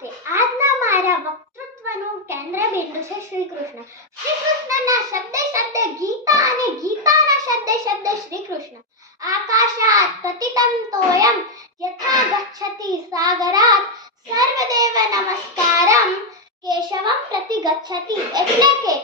નમસ્તે. આજના મારા વક્તૃત્વનું કેન્દ્રબિંદુ છે શ્રી કૃષ્ણ. શ્રી કૃષ્ણના શબ્દે શબ્દે ગીતા અને ગીતાના શબ્દે શબ્દે શ્રી કૃષ્ણ. આકાશાત પતિતં તોયમ યથા ગચ્છતિ સાગરાત સર્વદેવ નમસ્કારમ કેશવમ પ્રતિ ગચ્છતિ. એટલે કે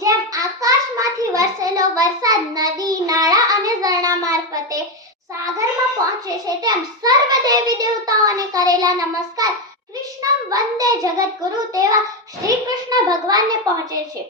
જેમ આકાશમાંથી વરસેલો વરસાદ નદી નાળા અને ઝરણા મારફતે સાગરમાં પહોંચે છે, તેમ સર્વ દેવી દેવતાઓને કરેલા નમસ્કાર કૃષ્ણમ વંદે જગતગુરુ તેવા શ્રી કૃષ્ણ ભગવાનને પહોંચે છે.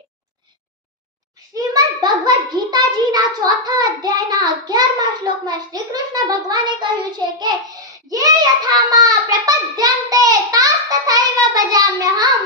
શ્રીમદ ભગવદ ગીતાજીના 4થા અધ્યાયના 11મા શ્લોકમાં શ્રી કૃષ્ણ ભગવાને કહ્યું છે કે યે યથામા પ્રપદ્યન્તે તાસ્તથૈવ ભજામ્યહમ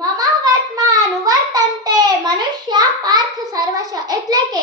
મમ વર્તમાનુવર્તન્તે મનુષ્યા પાર્થ સર્વશ. એટલે કે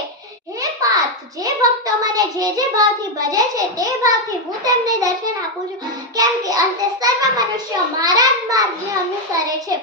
હે પાર્થ, જે ભક્તો મને જે ભાવથી ભજે છે તે ભાવથી હું તેમને દર્શન આપું છું, કેમ કે અંતે સર્વ મનુષ્યો મારા જ માર્ગને અનુસરે છે.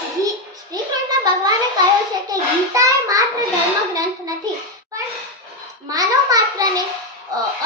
શ્રી કૃષ્ણ ભગવાને કહ્યું છે કે ગીતા એ માત્ર ધર્મ ગ્રંથ નથી, પણ માનવ માત્રને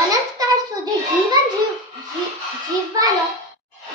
અનંતકાળ સુધી જીવન જીવવાનો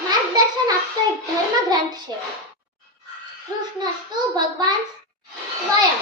માર્ગદર્શન આપતો એક ધર્મ ગ્રંથ છે. કૃષ્ણસ્તુ ભગવાન સ્વયં.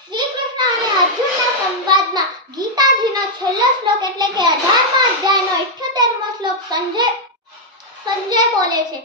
શ્રી કૃષ્ણ અને અર્જુનના સંવાદમાં ગીતાજીનો છેલ્લો શ્લોક એટલે કે 18મા અધ્યાયનો 78મો શ્લોક સંજય બોલે છે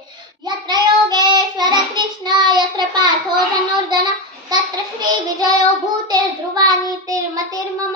યત્ર યોગેશ્વર કૃષ્ણ યત્ર પાર્થો ધનુર્ધન તત્ર શ્રી વિજયો ભૂતિર ધ્રુવાનીતિર્મતિર્મમ.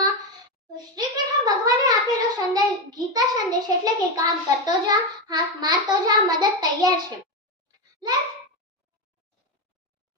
શ્રી કૃષ્ણ ભગવાને આપેલો સંદેશ ગીતા સંદેશ એટલે કે કામ કરતો જા, હાથ મારતો જા, મદદ તૈયાર છે.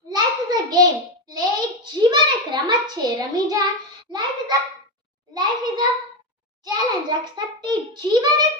Life is a game. Play. જીવન એક રમત છે, રમી જા. Life is a challenge. Accept it. જીવન એક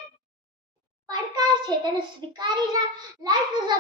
પડકાર છે, તેને સ્વીકારી જા. Life is a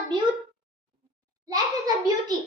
beauty.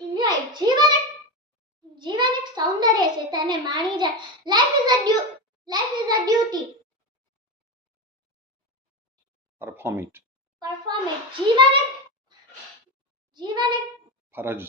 Enjoy. જીવન એક સૌંદર્ય છે, તેને માણી જા. Life is a duty. Perform it. જીવન એક ફરજ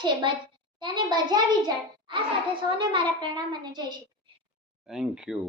છે, તેને બજાવી જાય. આ સાથે સૌને મારા પ્રણામ અને જય શ્રી કૃષ્ણ. Thank you.